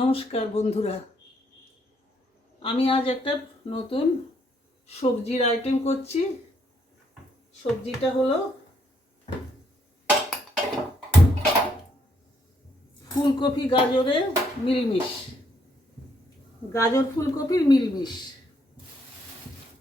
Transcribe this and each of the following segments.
নমস্কার বন্ধুরা, আমি আজ একটা নতুন সবজির আইটেম করছি। সবজিটা হলো ফুলকপি গাজরের মিলমিশ, গাজর ফুলকপির মিলমিশ।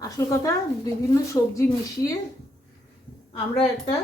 আসল কথা, বিভিন্ন সবজি মিশিয়ে আমরা একটা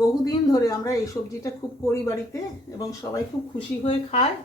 বহুদিন ধরে আমরা এই সবজিটা খুব করি বাড়িতে, এবং সবাই খুব খুশি হয়ে খায়।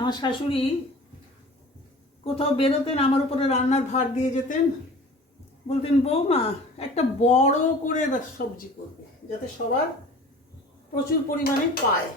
আমার শাশুড়ি কোথাও বেরোতেন, আমার উপরে রান্নার ভার দিয়ে যেতেন, বলতেন বৌমা একটা বড় করে সবজি করবে যাতে সবার প্রচুর পরিমাণে পায়।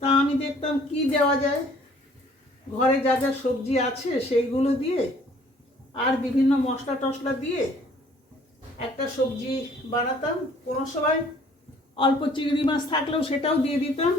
তা আমি দেখতাম কি দেওয়া যায়, ঘরে যা যা সবজি আছে সেইগুলো দিয়ে আর বিভিন্ন মশলা টশলা দিয়ে একটা সবজি বানাতাম। কোনো সময় অল্প চিংড়ি মাছ থাকলেও সেটাও দিয়ে দিতাম,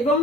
এবং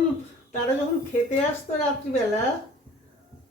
তারা যখন খেতে আসতো রাত্রিবেলা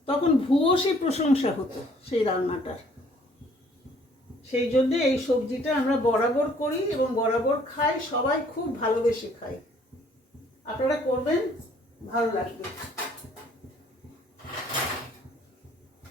তখন ভূয়সী প্রশংসা হতো সেই রান্নাটার। সেই জন্যে এই সবজিটা আমরা বরাবর করি এবং বরাবর খাই, সবাই খুব ভালোবেসে খাই। আপনারা করবেন, ভালো লাগবে।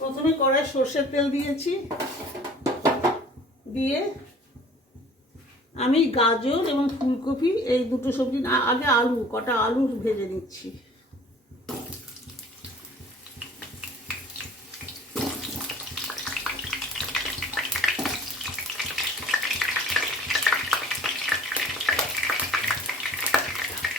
প্রথমে কড়াই সর্ষের তেল দিয়েছি, দিয়ে আমি গাজর এবং ফুলকপি এই দুটো সবজি, আগে কটা আলু ভেজে নিচ্ছি।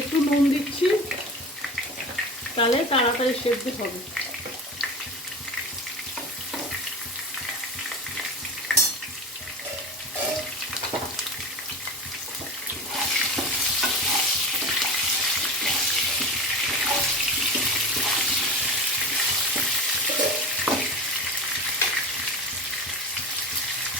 একটু নুন দিচ্ছি, তাহলে তাড়াতাড়ি সেদ্ধ হবে।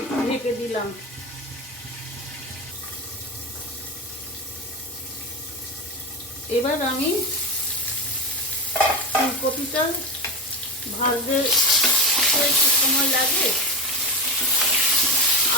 একটু ঢেকে দিলাম। এবার আমি ফুলকপিটা ভাজতে একটু সময় লাগে,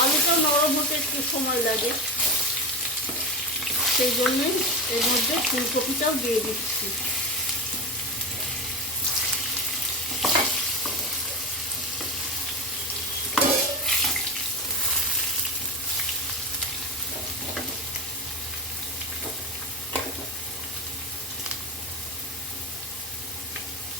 আলুটা নরম হতে একটু সময় লাগে, সেই জন্যে এর মধ্যে ফুলকপিটাও দিয়ে দিচ্ছি।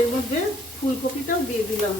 এর মধ্যে ফুলকপিটাও দিয়ে দিলাম।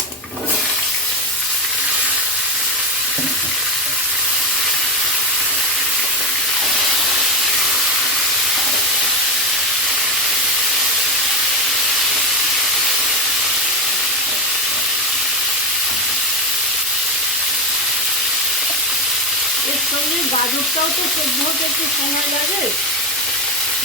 এর সঙ্গে গাজরটাও তো সেদ্ধ হতে একটু সময় লাগে,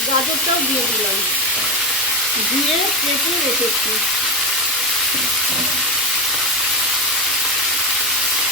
গাজরটাও দিয়ে দিলাম, দিয়ে কেটে রেখেছি।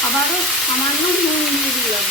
আবারও সামান্য নুন দিয়ে দিলাম।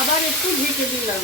আবার একটু ঢেকে দিলাম।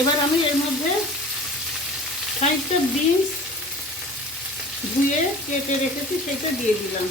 এবার আমি এর মধ্যে খানিকটা বিনস ধুয়ে কেটে রেখেছি, সেটা দিয়ে দিলাম।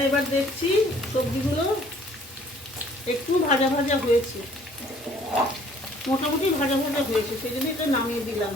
এবার দেখছি সবজিগুলো একটু ভাজা ভাজা হয়েছে, মোটামুটি ভাজা ভাজা হয়েছে, সেই জন্য এটা নামিয়ে দিলাম।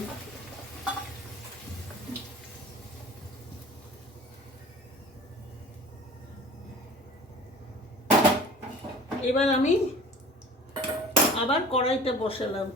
এবার আমি আবার কড়াইটা বসালাম।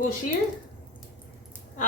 বসিয়ে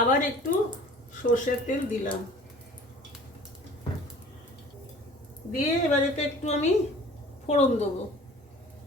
আবার একটু সর্ষের তেল দিলাম, দিয়ে এবার এতে একটু আমি ফোড়ন দেবো।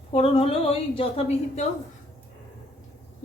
ফোড়ন হলো ওই যথাবিহিত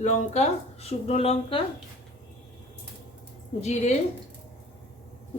লঙ্কা, শুকনো লঙ্কা, জিরে,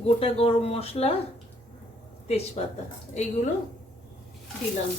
গোটা গরম মশলা, তেজপাতা, এইগুলো দিলাম।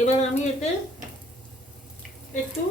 এবার আমি এতে একটু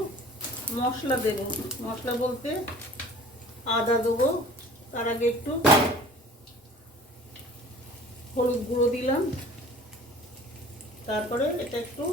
মশলা দেব। মশলা বলতে আদা দেবো, তার আগে একটু হলুদ গুঁড়ো দিলাম, তারপরে এটা একটু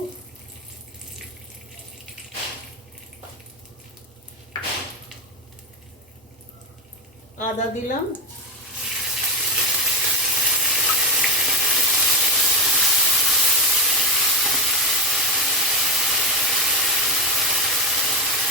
আদা দিলাম,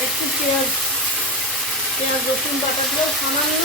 একটু পেঁয়াজ রসুন বাটা দিলেও সামান্য,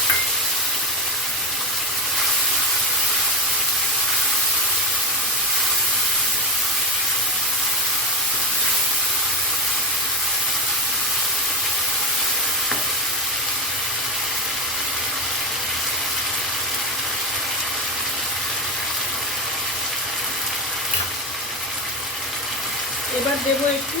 এবার দেবো একটু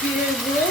জিরের গুঁড়ো,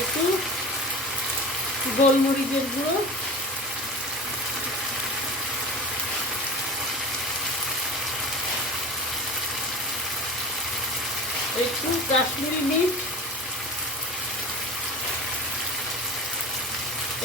একটু গোলমরিচের গুঁড়ো, একটু কাশ্মীরি মির্চ,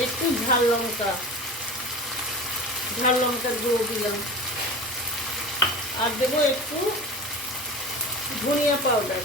একটু ঝাল লঙ্কার গুঁড়ো দিলাম, আর দেবো একটু ধনিয়া পাউডার।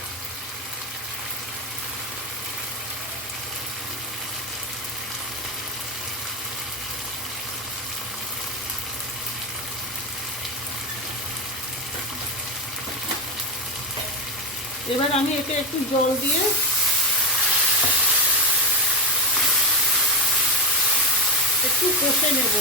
এবার আমি এতে একটু জল দিয়ে একটু কষে নেব।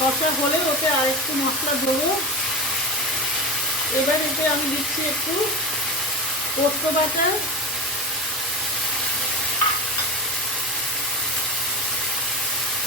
কষা হলে ওতে আর একটু মশলা দেবো। এবার এতে আমি দিচ্ছি একটু পোস্ত বাটা,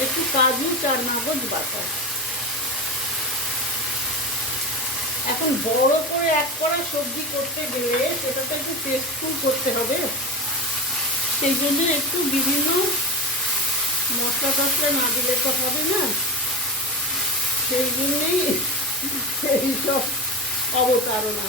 একটু কাজু চারমগজ বাটা। এখন বড় করে এক কড়া সবজি করতে গেলে সেটা তো একটু টেস্টফুল করতে হবে, সেই জন্য একটু বিভিন্ন মশলা টসলা না দিলে তো হবে না, সেই জন্যেই এইসব অবতারণা।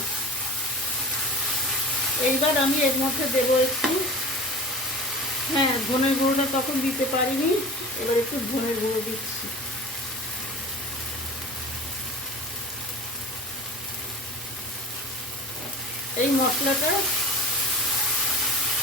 এইবার আমি এর মধ্যে দেবো একটু, ধনের গুঁড়োটা তখন দিতে পারিনি, এবার একটু ধনের গুঁড়ো দিচ্ছি। এই মশলাটা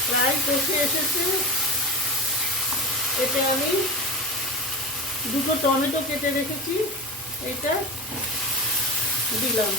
প্রায় কষে এসেছে, এতে আমি দুটো টমেটো কেটে রেখেছি, এটা দিলাম,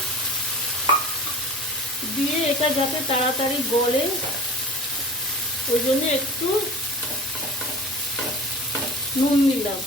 দিয়ে এটা যাতে তাড়াতাড়ি গলে ওই জন্য একটু নুন দিলাম।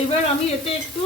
এবার আমি এতে একটু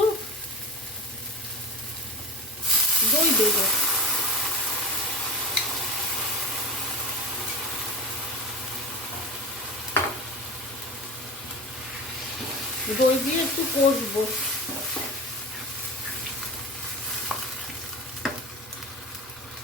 দই দেব। দই দিয়ে একটু কষবো।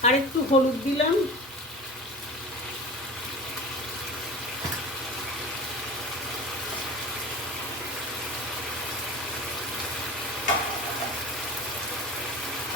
আর একটু হলুদ দিলাম।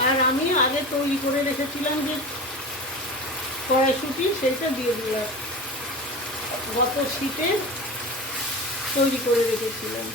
আর আমি আগে তৈরি করে রেখেছিলাম যে কড়াইশুঁটি, সেটা দিয়ে দিলাম। গত শীতে তৈরি করে রেখেছিলাম।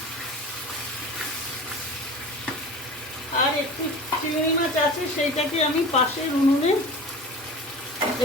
আর একটু চিংড়ি মাছ আছে, সেইটাকে আমি পাশের উনুনে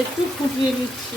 একটু ফুটিয়ে নিচ্ছি।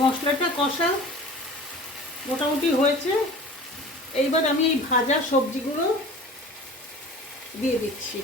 মশলাটা কষা মোটামুটি হয়েছে। এইবার আমি এই ভাজা সবজিগুলো দিয়ে দিচ্ছি।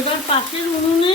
এবার পাশের উনুনে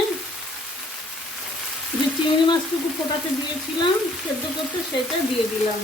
যে চিংড়ি মাছটুকু ফোটাতে দিয়েছিলাম সেদ্ধ করতে, সেটা দিয়ে দিলাম।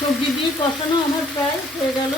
সবজি দিয়ে কষানো আমার প্রায় হয়ে গেল।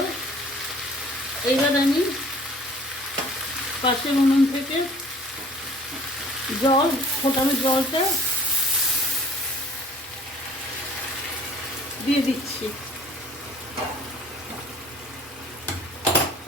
এইবার আমি পাশের উনুন থেকে জল, ফোটানো জলটা দিয়ে দিচ্ছি।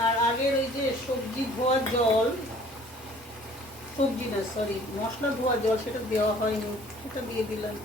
আর আগের ওই যে সবজি ধোয়া জল, সবজি না সরি মশলা ধোয়া জল, সেটা দেওয়া হয়নি, সেটা দিয়ে দিলাম।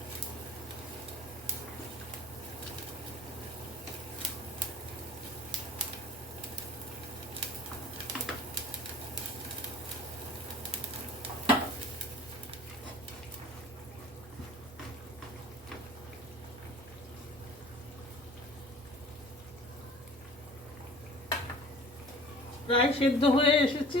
প্রায় সেদ্ধ হয়ে এসেছে।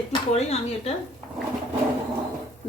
একটু পরেই আমি এটা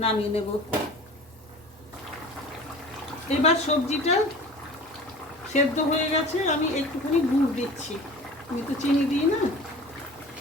নামিয়ে নেব। এবার সবজিটা সেদ্ধ হয়ে গেছে, আমি একটুখানি গুড় দিচ্ছি। আমি তো চিনি দিই না।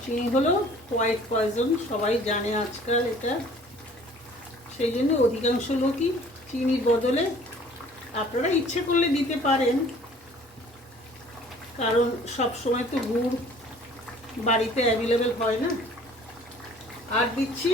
চিনি হলো হোয়াইট পয়জন, সবাই জানে আজকাল এটা। সেই জন্য অধিকাংশ লোকই চিনির বদলে, আপনারা ইচ্ছে করলে দিতে পারেন, কারণ সব সময় তো গুড় বাড়িতে অ্যাভেলেবেল হয় না। আর দিচ্ছি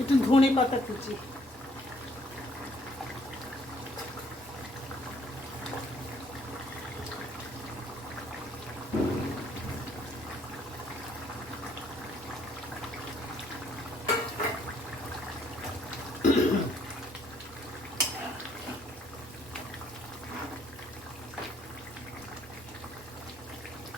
একটু ধনে পাতা কুচি।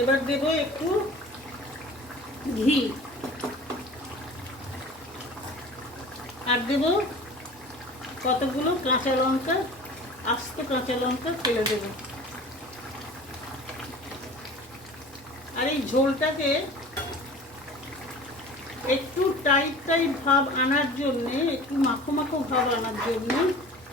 এবার দেব একটু ঘি, আর দেব কতগুলো কাঁচা লঙ্কা আস্ত কাঁচা লঙ্কা ফেলে দেব। আর এই ঝোলটাকে একটু টাইট টাইট ভাব আনার জন্যে, একটু মাখো মাখো ভাব আনার জন্যে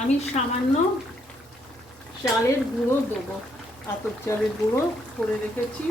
আমি সামান্য চালের গুঁড়ো দেবো। আতপ চালের গুঁড়ো করে রেখেছি।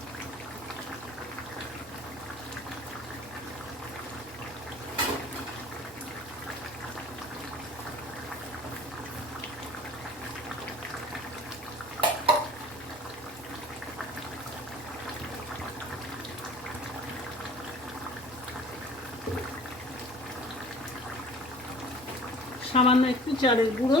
সামান্য একটু চালের গুঁড়ো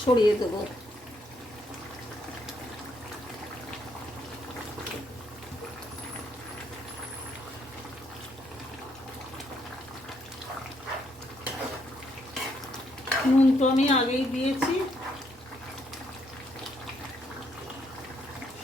ছড়িয়ে দেব। নুন তো আমি আগেই দিয়েছি।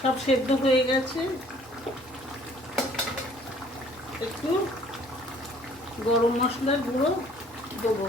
সব সেদ্ধ হয়ে গেছে। একটু গরম মশলার গুঁড়ো দেবো।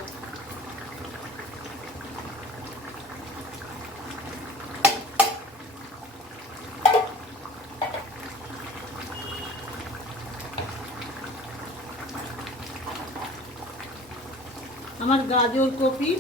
আমার গাজর কপি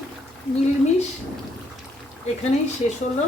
নিরামিষ এখানেই শেষ হলো।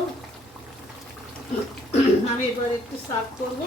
আমি এবার একটু সার্ভ করব।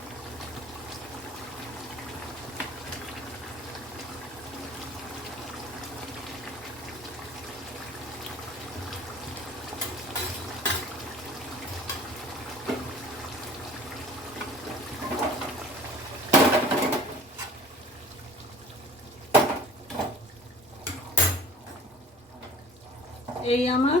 এই আমার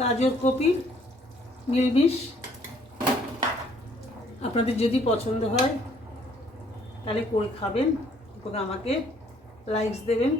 গাজর কপির নিরামিষ। আপনাদের যদি পছন্দ হয় তাহলে করে খাবেন এবং আমাকে লাইকস দেবেন,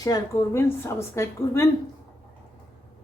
শেয়ার করবেন, সাবস্ক্রাইব করবেন।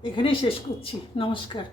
এখানেই শেষ করছি। নমস্কার।